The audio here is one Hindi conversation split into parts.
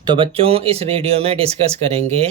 तो बच्चों इस वीडियो में डिस्कस करेंगे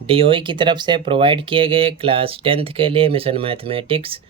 डीओई की तरफ से प्रोवाइड किए गए क्लास 10th के लिए मिशन मैथमेटिक्स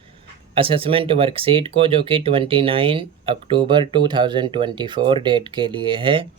असेसमेंट वर्कशीट को, जो कि 29 अक्टूबर 2024 डेट के लिए है,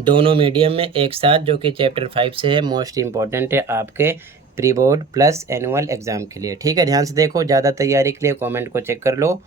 दोनों मीडियम में एक साथ, जो कि चैप्टर 5 से है। मोस्ट इम्पॉर्टेंट है आपके pre board plus annual exam के लिए। ठीक है, ध्यान से देखो, ज़्यादा तैयारी के लिए कमेंट को चेक कर लो।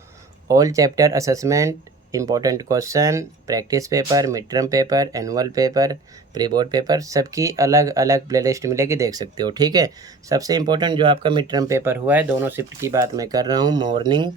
All chapter assessment, important question, practice paper, mid term paper, annual paper, pre board paper, सबकी अलग अलग प्लेलिस्ट मिलेगी, देख सकते हो। ठीक है, सबसे इम्पोर्टेंट जो आपका मिड टर्म पेपर हुआ है, दोनों शिफ्ट की बात मैं कर रहा हूँ, मॉर्निंग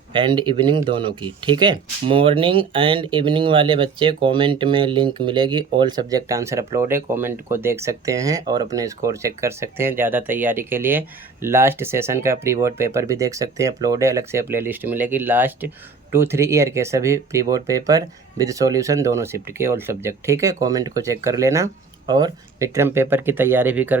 एंड इवनिंग दोनों की। ठीक है, मॉर्निंग एंड इवनिंग वाले बच्चे कमेंट में लिंक मिलेगी, ऑल सब्जेक्ट आंसर अपलोड है, कमेंट को देख सकते हैं और अपने स्कोर चेक कर सकते हैं। ज़्यादा तैयारी के लिए लास्ट सेशन का प्री बोर्ड पेपर भी देख सकते हैं, अपलोड है, अलग से प्लेलिस्ट मिलेगी। लास्ट 2-3 ईयर के सभी pre board paper with solution, दोनों शिफ्ट के ऑल सब्जेक्ट। ठीक है, कमेंट को चेक कर लेना और मिड टर्म पेपर की तैयारी भी कर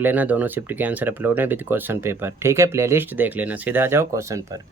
लेना, दोनों शिफ्ट के आंसर अपलोड है विद क्वेश्चन पेपर। ठीक है, प्लेलिस्ट देख लेना। सीधा आ जाओ क्वेश्चन पर।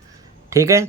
ठीक है,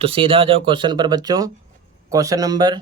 तो सीधा आ जाओ क्वेश्चन पर बच्चों। Question number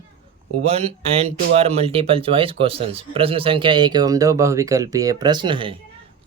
1 and 2 are multiple choice questions. प्रश्न संख्या 1 एवं 2 बहुविकल्पीय प्रश्न है।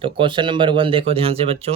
तो क्वेश्चन नंबर 1 देखो ध्यान से बच्चों।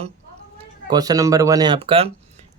क्वेश्चन नंबर 1 है आपका,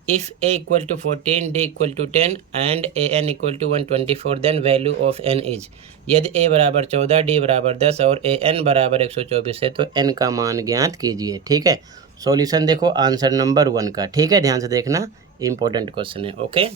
if A equal to 14, D equal to 10 and A N equal to 124, then value of N is. यदि ए बराबर 14, डी बराबर 10 और ए एन बराबर 124 है तो एन का मान ज्ञात कीजिए। ठीक है, सॉल्यूशन देखो आंसर नंबर 1 का। ठीक है, ध्यान से देखना, इंपॉर्टेंट क्वेश्चन है। ओके,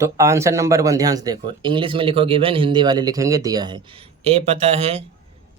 तो आंसर नंबर 1 ध्यान से देखो, इंग्लिश में लिखो गिवन, हिंदी वाले लिखेंगे दिया है। ए पता है,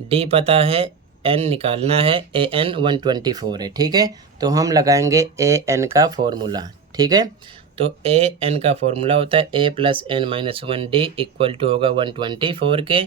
डी पता है, एन निकालना है, ए एन 124 है। ठीक है, तो हम लगाएंगे ए एन का फॉर्मूला। ठीक है, तो ए एन का फॉर्मूला होता है A plus N minus 1 D equal to होगा 124 के।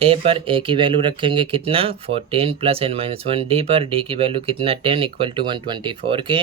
ए पर ए की वैल्यू रखेंगे कितना 14 प्लस एन माइनस 1, डी पर डी की वैल्यू कितना 10 इक्वल टू 124 के।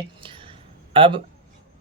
अब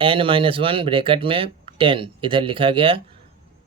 एन माइनस 1 ब्रैकेट में 10 इधर लिखा गया,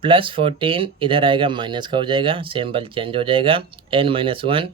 प्लस 14 इधर आएगा, माइनस का हो जाएगा, सिंबल चेंज हो जाएगा। एन माइनस 1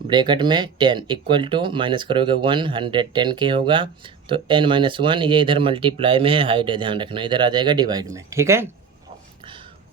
ब्रैकेट में 10 इक्वल टू माइनस करोगे 110 के होगा। तो एन माइनस 1 ये इधर मल्टीप्लाई में है, हाइड है, ध्यान रखना, इधर आ जाएगा डिवाइड में। ठीक है,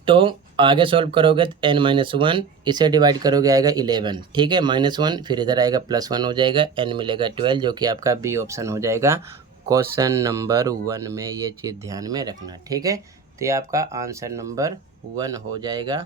तो आगे सॉल्व करोगे तो एन माइनस 1 इसे डिवाइड करोगे आएगा 11। ठीक है, -1 फिर इधर आएगा +1 हो जाएगा, एन मिलेगा 12, जो कि आपका बी ऑप्शन हो जाएगा क्वेश्चन नंबर 1 में। ये चीज़ ध्यान में रखना। ठीक है, तो ये आपका आंसर नंबर 1 हो जाएगा।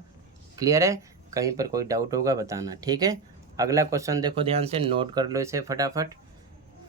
क्लियर है, कहीं पर कोई डाउट होगा बताना। ठीक है, अगला क्वेश्चन देखो ध्यान से, नोट कर लो इसे फटाफट।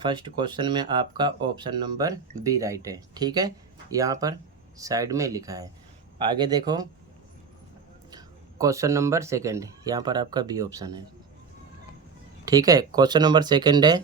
फर्स्ट क्वेश्चन में आपका ऑप्शन नंबर बी राइट है। ठीक है, यहाँ पर साइड में लिखा है। आगे देखो क्वेश्चन नंबर सेकंड, यहाँ पर आपका बी ऑप्शन है। ठीक है, क्वेश्चन नंबर सेकंड है,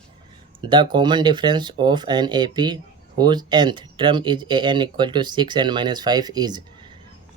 the common difference of an A P whose nth term is A N equal to 6n-5 is.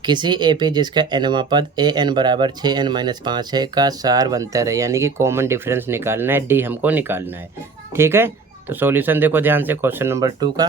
किसी ए पी जिसका एनवा पद ए एन बराबर 6n-5 है का सार बनता है, यानी कि कॉमन डिफरेंस निकालना है, डी हमको निकालना है। ठीक है, तो सॉल्यूशन देखो ध्यान से क्वेश्चन नंबर 2 का।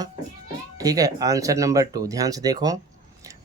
ठीक है, आंसर नंबर 2 ध्यान से देखो,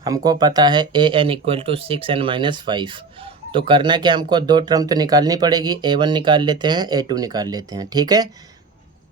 हमको पता है ए एन इक्वल टू 6n-5, तो करना क्या, हमको दो टर्म तो निकालनी पड़ेगी, A1 निकाल लेते हैं, A2 निकाल लेते हैं। ठीक है,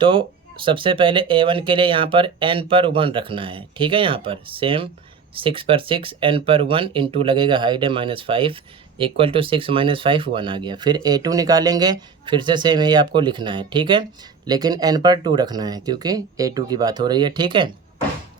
तो सबसे पहले A1 के लिए यहाँ पर n पर 1 रखना है। ठीक है, यहाँ पर सेम 6 पर 6, n पर 1 इंटू लगेगा, हाइड है -5 इक्वल टू 6 - 5 1 आ गया। फिर A2 निकालेंगे, फिर से सेम यही आपको लिखना है। ठीक है, लेकिन n पर 2 रखना है क्योंकि A2 की बात हो रही है। ठीक है,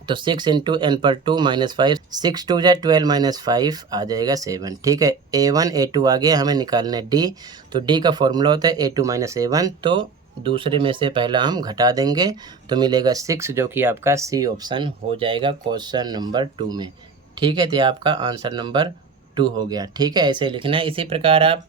तो 6 इंटू एन पर 2 -5, 6 2 जा 12 -5 आ जाएगा 7। ठीक है, A1 A2 आ गया, हमें निकालना है डी। तो डी का फॉर्मूला होता है A2 - A1, तो दूसरे में से पहला हम घटा देंगे तो मिलेगा 6, जो कि आपका सी ऑप्शन हो जाएगा क्वेश्चन नंबर 2 में। ठीक है, तो आपका आंसर नंबर 2 हो गया। ठीक है, ऐसे लिखना है। इसी प्रकार आप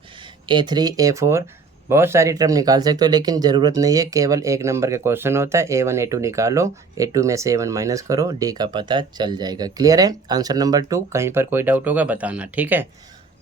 A3 A4 बहुत सारी टर्म निकाल सकते हो, लेकिन ज़रूरत नहीं है, केवल एक नंबर का क्वेश्चन होता है। A1 A2 निकालो, A2 में से A1 माइनस करो, डी का पता चल जाएगा। क्लियर है, आंसर नंबर 2। कहीं पर कोई डाउट होगा बताना। ठीक है,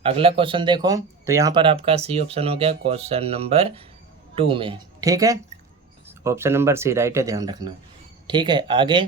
अगला क्वेश्चन देखो, तो यहाँ पर आपका सी ऑप्शन हो गया क्वेश्चन नंबर 2 में। ठीक है, ऑप्शन नंबर सी राइट है, ध्यान रखना। ठीक है, आगे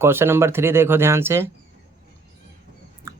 क्वेश्चन नंबर 3 देखो ध्यान से।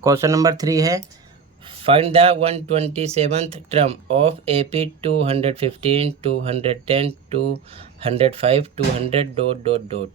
क्वेश्चन नंबर 3 है, find the 127th term of AP 215, 210, 205, 200 ...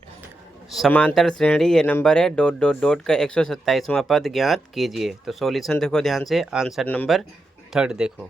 समांतर श्रेणी ये नंबर है डॉट डॉट डॉट का 127वां पद ज्ञात कीजिए। तो सॉल्यूशन देखो ध्यान से, आंसर नंबर 3 देखो,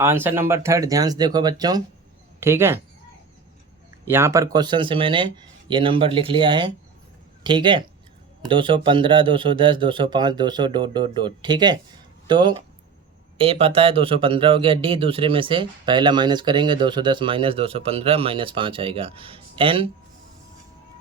आंसर नंबर 3 ध्यान से देखो बच्चों, ठीक है। यहाँ पर क्वेश्चन से मैंने ये नंबर लिख लिया है, ठीक है। 215, 210, 205, 200 डॉट डॉट डॉट, ठीक है। तो ए पता है 215 हो गया, डी दूसरे में से पहला माइनस करेंगे, 210 माइनस 215 माइनस 5 आएगा। एन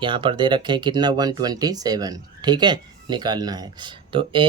यहाँ पर दे रखे हैं कितना, 127, ठीक है, निकालना है। तो ए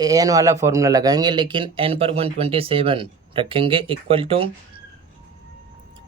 एन वाला फॉर्मूला लगाएंगे, लेकिन एन पर 127 रखेंगे equal to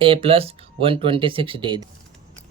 A plus 126 D.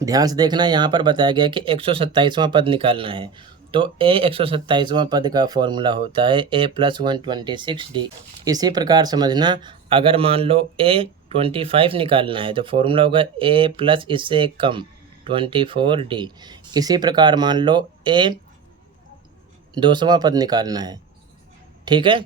ध्यान से देखना, यहाँ पर बताया गया कि 127वां पद निकालना है। तो ए 127वां पद का फॉर्मूला होता है ए प्लस 126 डी। इसी प्रकार समझना, अगर मान लो ए 25 निकालना है तो फॉर्मूला होगा ए प्लस इससे एक कम 24 डी। इसी प्रकार मान लो ए 200वां पद निकालना है, ठीक है,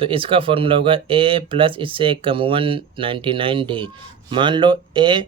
तो इसका फॉर्मूला होगा ए प्लस इससे एक कम 199 डी। मान लो ए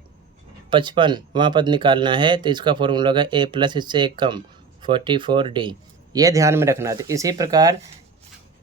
55वां पद निकालना है तो इसका फॉर्मूला होगा ए प्लस इससे एक कम 44 डी। ये ध्यान में रखना। तो इसी प्रकार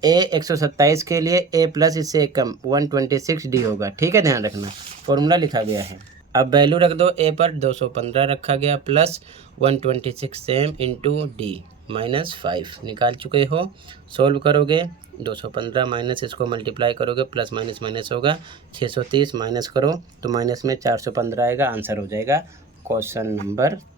ए 127 के लिए ए प्लस इससे एक कम 126 डी होगा, ठीक है, ध्यान रखना, फॉर्मूला लिखा गया है। अब वैल्यू रख दो, ए पर 215 रखा गया plus 126 same into D minus 5 निकाल चुके हो। सोल्व करोगे 215 माइनस इसको मल्टीप्लाई करोगे, प्लस माइनस माइनस होगा, 630 माइनस करो तो माइनस में 415 आएगा, आंसर हो जाएगा क्वेश्चन नंबर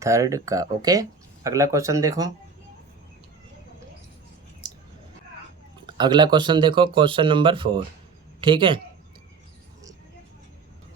3 का। ओके, अगला क्वेश्चन देखो, अगला क्वेश्चन देखो, क्वेश्चन नंबर 4, ठीक है।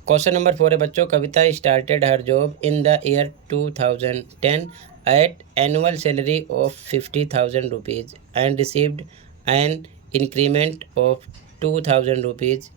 क्वेश्चन नंबर 4 है बच्चों, Kavita started her job in the year 2010 at annual salary of 50,000 rupees and received an increment of 2,000 rupees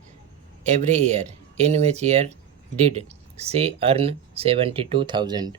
every year. In which year did she earn 72,000?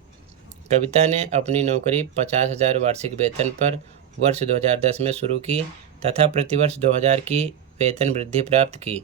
कविता ने अपनी नौकरी 50,000 वार्षिक वेतन पर वर्ष 2010 में शुरू की तथा प्रतिवर्ष 2,000 की वेतन वृद्धि प्राप्त की।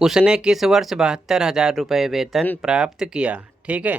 उसने किस वर्ष 72,000 रुपये वेतन प्राप्त किया, ठीक है।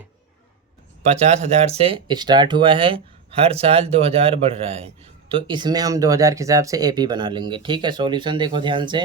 50,000 से स्टार्ट हुआ है, हर साल 2,000 बढ़ रहा है, तो इसमें हम 2,000 के हिसाब से एपी बना लेंगे, ठीक है। सॉल्यूशन देखो ध्यान से,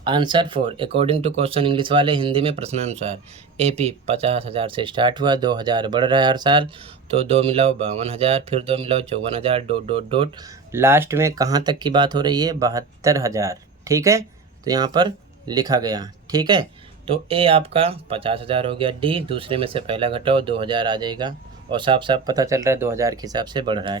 answer 4 according to question English वाले, हिंदी में प्रश्नानुसार एपी 50,000 से स्टार्ट हुआ, 2,000 बढ़ रहा है हर साल, तो 2 मिलाओ 52,000, फिर 2 मिलाओ 54,000 डॉट डॉट डॉट, लास्ट में कहाँ तक की बात हो रही है, 72,000, ठीक है। तो यहाँ पर लिखा गया, ठीक है। तो ए आपका 50,000 हो गया, डी दूसरे में से पहला घटाओ 2,000 आ जाएगा, और साफ साफ पता चल रहा है 2,000 के हिसाब से बढ़ रहा है,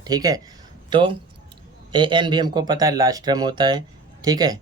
ठीक है। तो ए एन भी हमको पता है लास्ट टर्म होता है, ठीक है,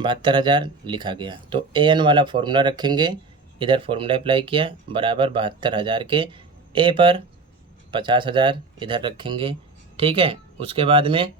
72,000 लिखा गया। तो ए एन वाला फॉर्मूला रखेंगे, इधर फॉर्मूला अप्लाई किया, बराबर 72,000 के ए पर 50,000 इधर रखेंगे, ठीक है। उसके बाद में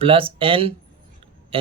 प्लस एन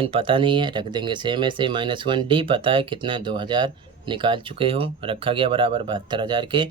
पता नहीं है, रख देंगे सेम ऐसे, -1 डी पता है कितना है, 2,000 निकाल चुके हो, रखा गया बराबर 72,000 के।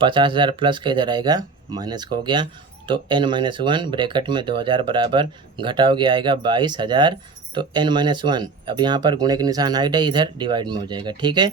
50,000 प्लस का इधर आएगा माइनस का हो गया, तो n-1 ब्रैकेट में 2,000 बराबर घटाओगे आएगा 22,000, तो n-1 अब यहाँ पर गुणे के निशान हाइड है, इधर डिवाइड में हो जाएगा, ठीक है।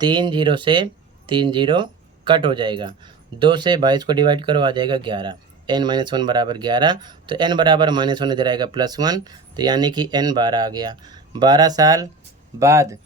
3 0 से 3 0 कट हो जाएगा, 2 से 22 को डिवाइड करो आ जाएगा 11, n-1 बराबर 11, तो n बराबर -1 इधर आएगा +1, तो यानी कि n 12 आ गया। 12 साल बाद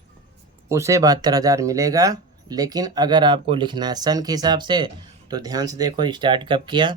उसे 72,000 मिलेगा, लेकिन अगर आपको लिखना है सन के हिसाब से तो ध्यान से देखो, स्टार्ट कब किया,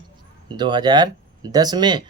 2010 में,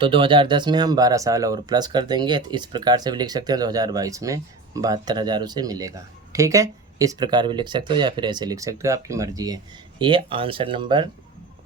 तो 2010 में हम 12 साल और प्लस कर देंगे, तो इस प्रकार से भी लिख सकते हैं 2022 में 72,000 उसे मिलेगा, ठीक है। इस प्रकार भी लिख सकते हो या फिर ऐसे लिख सकते हो, आपकी मर्जी है। ये आंसर नंबर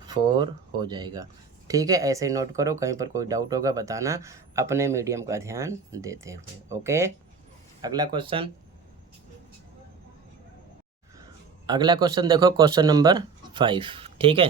4 हो जाएगा, ठीक है। ऐसे ही नोट करो, कहीं पर कोई डाउट होगा बताना, अपने मीडियम का ध्यान देते हुए। ओके, अगला क्वेश्चन, अगला क्वेश्चन देखो, क्वेश्चन नंबर 5, ठीक है।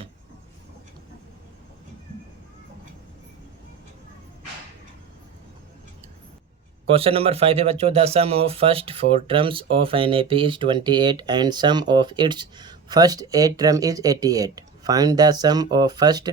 क्वेश्चन नंबर 5 है बच्चों, the sum of first 4 terms of an AP is 28 and sum of its first 8 term is 88। Find the sum of first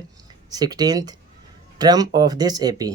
16th term of this AP.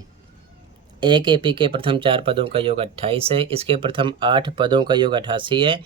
एक एपी के प्रथम 4 पदों का योग 28 है, इसके प्रथम 8 पदों का योग 88 है,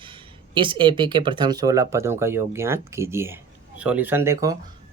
इस एपी के प्रथम 16 पदों का योग ज्ञात कीजिए। सॉल्यूशन देखो,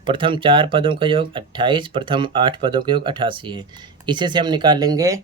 प्रथम 4 पदों का योग 28, प्रथम 8 पदों का योग 88 है। इसी से हम निकाल लेंगे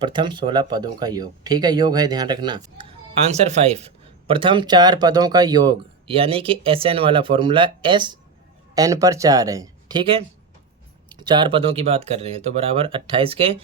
प्रथम 16 पदों का योग। ठीक है, योग है, ध्यान रखना। आंसर 5, प्रथम 4 पदों का योग यानी कि SN वाला फॉर्मूला SN पर 4 है। ठीक है, 4 पदों की बात कर रहे हैं तो बराबर 28 के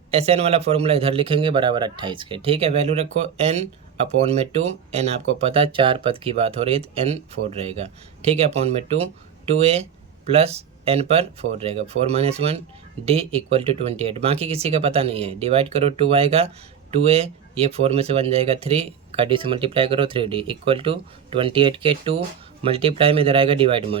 SN वाला फॉर्मूला इधर लिखेंगे बराबर 28 के। ठीक है, वैल्यू रखो n अपॉन में 2, n आपको पता 4 पद की बात हो रही है तो n 4 रहेगा। ठीक है, अपॉन में 2a प्लस n पर 4 रहेगा, 4 - 1 d इक्वल टू 28। बाकी किसी का पता नहीं है, डिवाइड करो 2 आएगा, 2a ये 4 में से बन जाएगा 3 का d से मल्टीप्लाई करो 3d इक्वल टू 28 के 2 मल्टीप्लाई में इधर आएगा डिवाइड में हो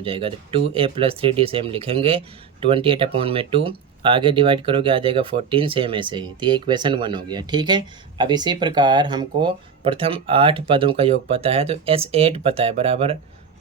जाएगा तो 2a प्लस 3d सेम लिखेंगे, 28 अपॉन में 2 आगे डिवाइड करोगे आ जाएगा 14 सेम ऐसे ही, तो ये इक्वेशन 1 हो गया। ठीक है, अब इसी प्रकार हमको प्रथम 8 पदों का योग पता है तो S8 पता है बराबर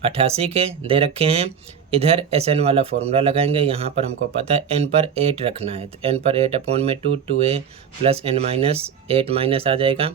88 के दे रखे हैं। इधर SN वाला फॉर्मूला लगाएंगे, यहाँ पर हमको पता है n पर 8 रखना है तो n पर 8 अपॉन में 2a plus n minus 8 minus आ जाएगा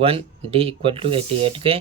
1 d इक्वल टू 88 के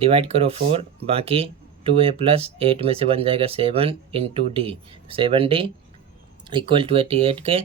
डिवाइड करो 4, बाकी 2a प्लस 8 में से बन जाएगा 7 into D, 7d equal to 88 के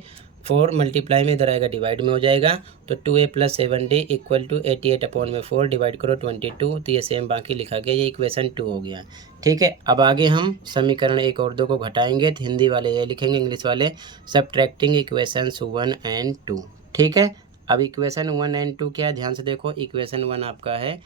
4 मल्टीप्लाई में इधर आएगा डिवाइड में हो जाएगा तो 2a plus 7d equal to 88 upon में 4 डिवाइड करो 22, तो ये सेम बाकी लिखा गया, ये इक्वेशन 2 हो गया। ठीक है, अब आगे हम समीकरण 1 और 2 को घटाएंगे तो हिंदी वाले ये लिखेंगे, इंग्लिश वाले सब्ट्रैक्टिंग इक्वेशंस 1 एंड 2। ठीक है, अब इक्वेशन 1 एंड 2 क्या है, ध्यान से देखो। इक्वेशन 1 आपका है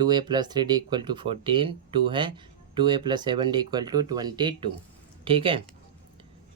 2a plus 3d equal to 14, 2 है 2a plus 7d equal to 22। ठीक है,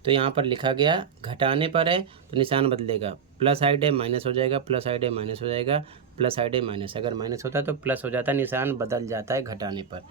तो यहाँ पर लिखा गया, घटाने पर है तो निशान बदलेगा, प्लस साइड है माइनस हो जाएगा, प्लस साइड है माइनस हो जाएगा, प्लस साइड है माइनस, अगर माइनस होता तो प्लस हो जाता, निशान बदल जाता है घटाने पर।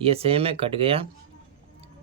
ये सेम है, कट गया,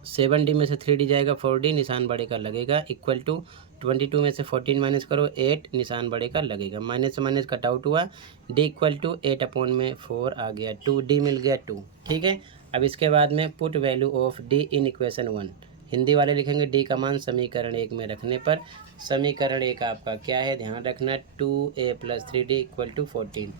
7d में से 3d जाएगा 4d, निशान बड़े का लगेगा, इक्वल टू 22 में से 14 माइनस करो 8, निशान बड़े का लगेगा, माइनस से माइनस कट आउट हुआ, d इक्वल टू 8 अपॉन में 4 आ गया, 2d मिल गया 2। ठीक है, अब इसके बाद में put value of d in equation 1, Hindi वाले लिखेंगे d का मान समीकरण 1 में रखने पर। समीकरण 1 आपका क्या है, ध्यान रखना, 2a plus 3d equal to 14।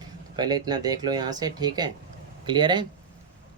पहले इतना देख लो यहाँ से। ठीक है, क्लियर है।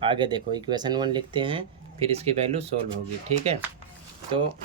आगे देखो, इक्वेशन 1 लिखते हैं फिर इसकी वैल्यू सोल्व होगी। ठीक है, तो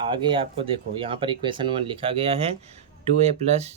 आगे आपको देखो यहाँ पर इक्वेशन 1 लिखा गया है, 2a प्लस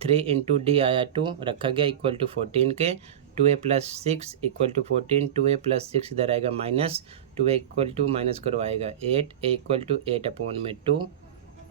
3 इंटू डी आया 2 रखा गया इक्वल टू 14 के, 2a plus 6 equal to 14, 2a plus 6 इधर आएगा minus, 2a equal to minus करो आएगा 8, a इक्वल टू 8 अपॉन में 2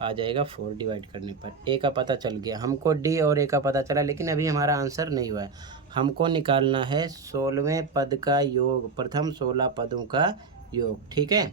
आ जाएगा 4 डिवाइड करने पर। a का पता चल गया हमको, d और a का पता चला, लेकिन अभी हमारा आंसर नहीं हुआ है। हमको निकालना है 16वें पद का योग, प्रथम 16 पदों का योग। ठीक है,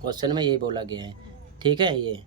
क्वेश्चन में यही बोला गया है। ठीक है, ये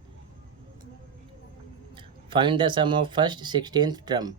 find the sum of first 16th term.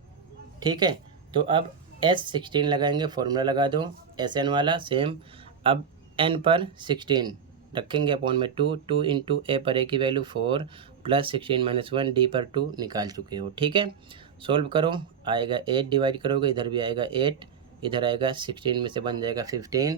ठीक है, तो अब S16 लगाएंगे, फॉर्मूला लगा दो SN वाला सेम। अब n पर 16 रखेंगे अपॉन में 2 इंटू a पर a की वैल्यू 4 प्लस 16 माइनस 1 d पर 2 निकाल चुके हो। ठीक है, सोल्व करो, आएगा 8 डिवाइड करोगे इधर भी आएगा 8, इधर आएगा 16 में से बन जाएगा 15,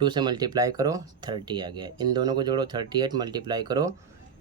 2 से मल्टीप्लाई करो 30 आ गया, इन दोनों को जोड़ो 38 मल्टीप्लाई करो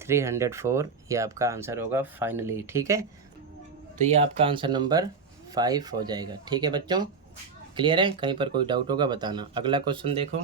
304, ये आपका आंसर होगा फाइनली। ठीक है, तो ये आपका आंसर नंबर 5 हो जाएगा। ठीक है बच्चों, क्लियर है, कहीं पर कोई डाउट होगा बताना। अगला क्वेश्चन देखो,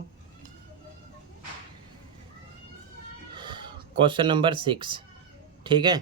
क्वेश्चन नंबर 6। ठीक है,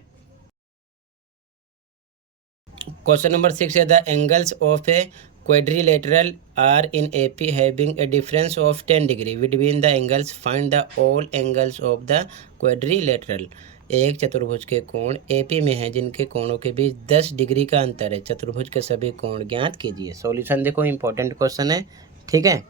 क्वेश्चन नंबर 6 है the angles of a quadrilateral are in AP having a difference of 10 degree between the angles, find the all angles of the quadrilateral. एक चतुर्भुज के कोण AP में हैं जिनके कोणों के बीच 10 डिग्री का अंतर है, चतुर्भुज के सभी कोण ज्ञात कीजिए। सॉल्यूशन देखो, इंपॉर्टेंट क्वेश्चन है। ठीक है,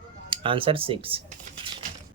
आंसर 6।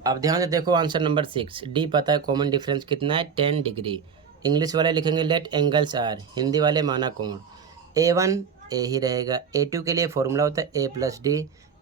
अब ध्यान से देखो, आंसर नंबर 6, डी पता है, कॉमन डिफरेंस कितना है 10 डिग्री। इंग्लिश वाले लिखेंगे लेट एंगल्स आर, हिंदी वाले माना कोण। A1 ए ही रहेगा, A2 के लिए फॉर्मूला होता है a प्लस डी,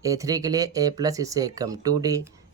A3 के लिए a प्लस इससे एक कम 2d,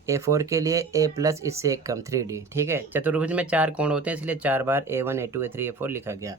A4 के लिए a प्लस इससे एक कम 3d। ठीक है, चतुर्भुज में 4 कोण होते हैं इसलिए 4 बार A1 A2 A3 A4 लिखा गया।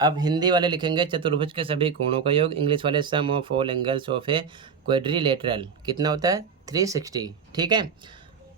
अब हिंदी वाले लिखेंगे चतुर्भुज के सभी कोणों का योग, इंग्लिश वाले sum of all angles of a quadrilateral कितना होता है 360। ठीक है,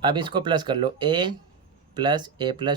अब इसको प्लस कर लो, a plus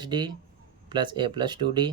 D plus a plus 2d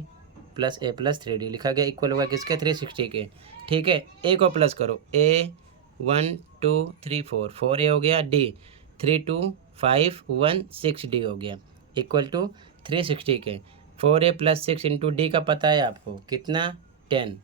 plus a plus 3d लिखा गया, इक्वल होगा किसके 360 के। ठीक है, a को प्लस करो, a 1 2 3 4, 4A हो गया, डी 3 2 5 1 6D हो गया, इक्वल टू 360 के। 4A प्लस 6 इंटू डी का पता है आपको कितना, 10,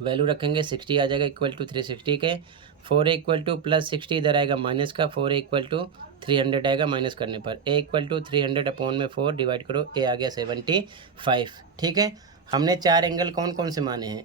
वैल्यू रखेंगे 60 आ जाएगा, इक्वल टू 360 के। 4A इक्वल टू प्लस 60 इधर आएगा माइनस का, 4A इक्वल टू 300 आएगा माइनस करने पर। ए इक्वल टू 300 अपॉन में 4 डिवाइड करो, ए आ गया 75। ठीक है, हमने 4 एंगल कौन कौन से माने हैं,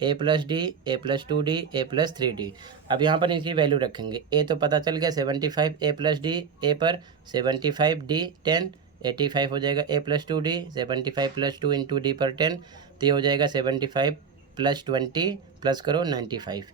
ए प्लस डी, ए प्लस 2D, ए प्लस 3D। अब यहाँ पर इनकी वैल्यू रखेंगे, ए तो पता चल गया 75, ए प्लस डी, ए पर 75, डी 10, 85 हो जाएगा, A plus 2D 75 plus 2 into D पर 10, तो ये हो जाएगा 75 प्लस 20 प्लस करो 95।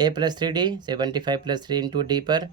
A plus 3D 75 plus 3 into D पर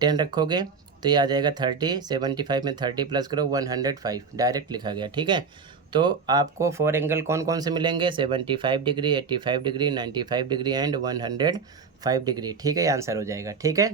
10 रखोगे तो ये आ जाएगा 30, 75 में 30 प्लस करो 105, डायरेक्ट लिखा गया। ठीक है, तो आपको 4 एंगल कौन कौन से मिलेंगे, 75 degree, 85 degree, 95 degree and 105 degree. ठीक है, आंसर हो जाएगा। ठीक है,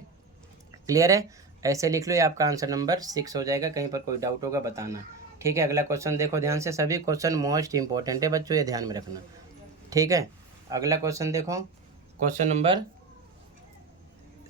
क्लियर है, ऐसे लिख लो, ये आपका आंसर नंबर 6 हो जाएगा। कहीं पर कोई डाउट होगा बताना। ठीक है, अगला क्वेश्चन देखो ध्यान से, सभी क्वेश्चन मोस्ट इंपॉर्टेंट है बच्चों, ये ध्यान में रखना। ठीक है, अगला क्वेश्चन देखो, क्वेश्चन नंबर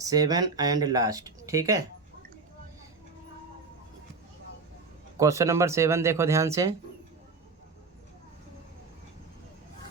7 एंड लास्ट। ठीक है, क्वेश्चन नंबर 7 देखो ध्यान से,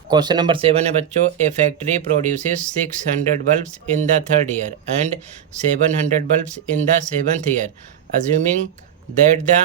क्वेश्चन नंबर 7 है बच्चों, a factory produces 600 bulbs in the 3rd year and 700 bulbs in the 7th year, assuming that the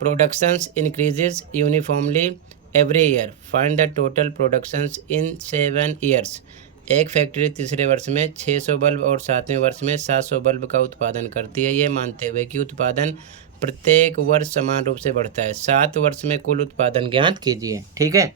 productions increases uniformly every year, find the total productions in 7 years. एक फैक्ट्री तीसरे वर्ष में 600 बल्ब और 7वें वर्ष में 700 बल्ब का उत्पादन करती है, ये मानते हुए कि उत्पादन प्रत्येक वर्ष समान रूप से बढ़ता है, 7 वर्ष में कुल उत्पादन ज्ञात कीजिए। ठीक है,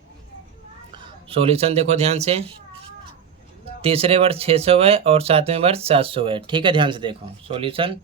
सॉल्यूशन देखो ध्यान से, तीसरे वर्ष 600 है और 7वें वर्ष 700 है। ठीक है, ध्यान से देखो सॉल्यूशन,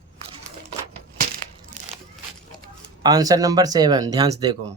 आंसर नंबर 7 ध्यान से देखो,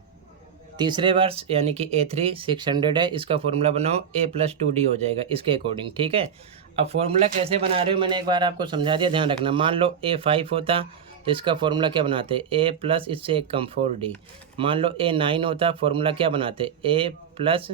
तीसरे वर्ष यानी कि A3 600 है, इसका फॉर्मूला बनाओ, A प्लस 2D हो जाएगा इसके अकॉर्डिंग। ठीक है, अब फॉर्मूला कैसे बना रहे हो मैंने एक बार आपको समझा दिया, ध्यान रखना। मान लो A5 होता तो इसका फॉर्मूला क्या बनाते, A प्लस इससे एक कम 4D। मान लो A9 होता, फॉर्मूला क्या बनाते, A प्लस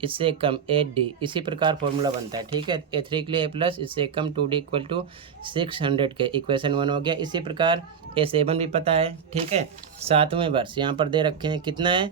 इससे कम 8D। इसी प्रकार फॉर्मूला बनता है। ठीक है, A3 के लिए A प्लस इससे कम 2D इक्वल टू 600 के, इक्वेशन 1 हो गया। इसी प्रकार A7 भी पता है। ठीक है, 7वें वर्ष यहाँ पर दे रखे हैं, कितना है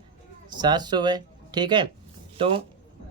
700 है। ठीक है, तो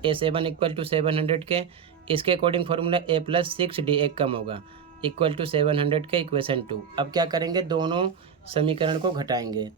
A7 इक्वल टू 700 के, इसके according formula A plus 6D एक कम होगा इक्वल टू 700 के, इक्वेशन 2। अब क्या करेंगे, दोनों समीकरण को घटाएंगे,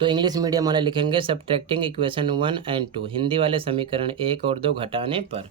तो इंग्लिश मीडियम वाले लिखेंगे सब्ट्रैक्टिंग इक्वेशन 1 एंड 2, हिंदी वाले समीकरण 1 और 2 घटाने पर।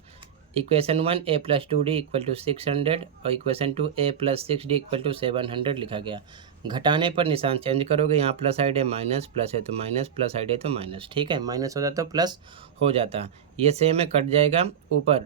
Equation 1 A plus 2D equal to 600 और equation 2 A plus 6D equal to 700 लिखा गया। घटाने पर निशान चेंज करोगे, यहाँ प्लस साइड है माइनस, प्लस है तो माइनस, प्लस साइड है तो माइनस। ठीक है, माइनस हो जाता तो प्लस हो जाता, ये सेम है, कट जाएगा। ऊपर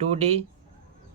2D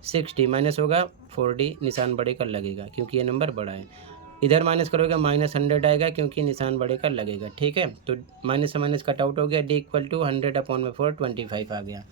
6D माइनस होगा 4D, निशान बड़े का लगेगा क्योंकि ये नंबर बड़ा है। इधर माइनस करोगे -100 आएगा क्योंकि निशान बड़े का लगेगा। ठीक है, तो माइनस से माइनस कट आउट हो गया, D इक्वल टू 100 अपॉन में 4 25 आ गया।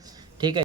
ठीक है,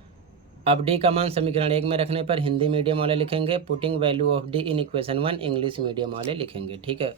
अब D का मान समीकरण 1 में रखने पर हिंदी मीडियम वाले लिखेंगे putting value of D in equation 1, English medium वाले लिखेंगे। ठीक है,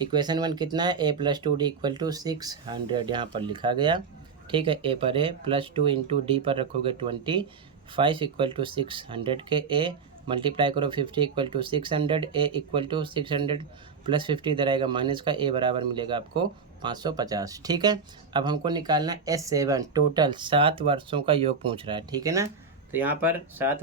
इक्वेशन 1 कितना है, A plus 2D equal to 600 यहाँ पर लिखा गया। ठीक है, A पर A प्लस 2 इंटू डी पर रखोगे 25 इक्वल टू 600 के, A मल्टीप्लाई करो 50 equal to 600, A equal to 600 plus 50 इधर आएगा माइनस का, A बराबर मिलेगा आपको 550। ठीक है, अब हमको निकालना S7 टोटल 7 वर्षों का योग पूछ रहा है। ठीक है ना, तो यहाँ पर 7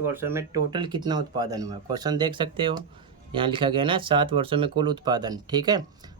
वर्षों में टोटल कितना उत्पादन हुआ, क्वेश्चन देख सकते हो, यहाँ लिखा गया ना 7 वर्षों में कुल उत्पादन। ठीक है,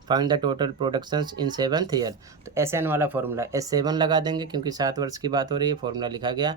find the total productions in 7th year, तो SN वाला फॉर्मूला S7 लगा देंगे क्योंकि 7 वर्ष की बात हो रही है, फॉर्मूला लिखा गया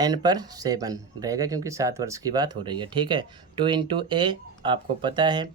N पर 7 रहेगा क्योंकि 7 वर्ष की बात हो रही है। ठीक है, 2 इंटू A आपको पता है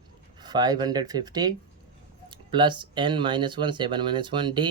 550 प्लस N -1 7 -1 D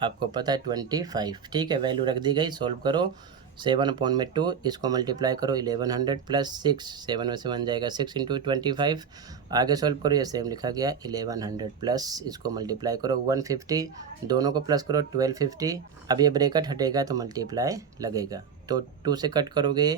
आपको पता है 25। ठीक है, वैल्यू रख दी गई, सॉल्व करो, 7 अपॉन में 2, इसको मल्टीप्लाई करो 1100 प्लस 6, 7 में से 1 जाएगा 6 इंटू 25, आगे सॉल्व करो, ये सेम लिखा गया 1100 प्लस इसको मल्टीप्लाई करो 150, दोनों को प्लस करो 1250। अब ये ब्रैकेट हटेगा तो मल्टीप्लाई लगेगा, तो 2 से कट करोगे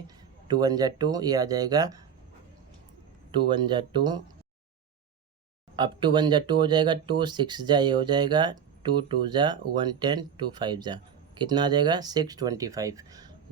2 1 जा 2, ये आ जाएगा 2 1 जा 2, अब 2 1 जा 2 हो जाएगा, 2 6 जा ये हो जाएगा, 2 2 जा 110, 2 5 जा कितना आ जाएगा 625,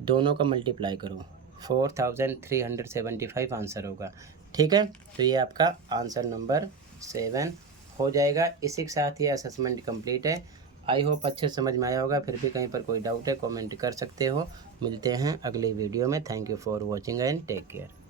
दोनों का मल्टीप्लाई करो 4375 आंसर होगा। ठीक है, तो ये आपका आंसर नंबर 7 हो जाएगा। इसी के साथ ये असेसमेंट कंप्लीट है। आई होप अच्छे समझ में आया होगा। फिर भी कहीं पर कोई डाउट है कमेंट कर सकते हो। मिलते हैं अगली वीडियो में। Thank you for watching and take care.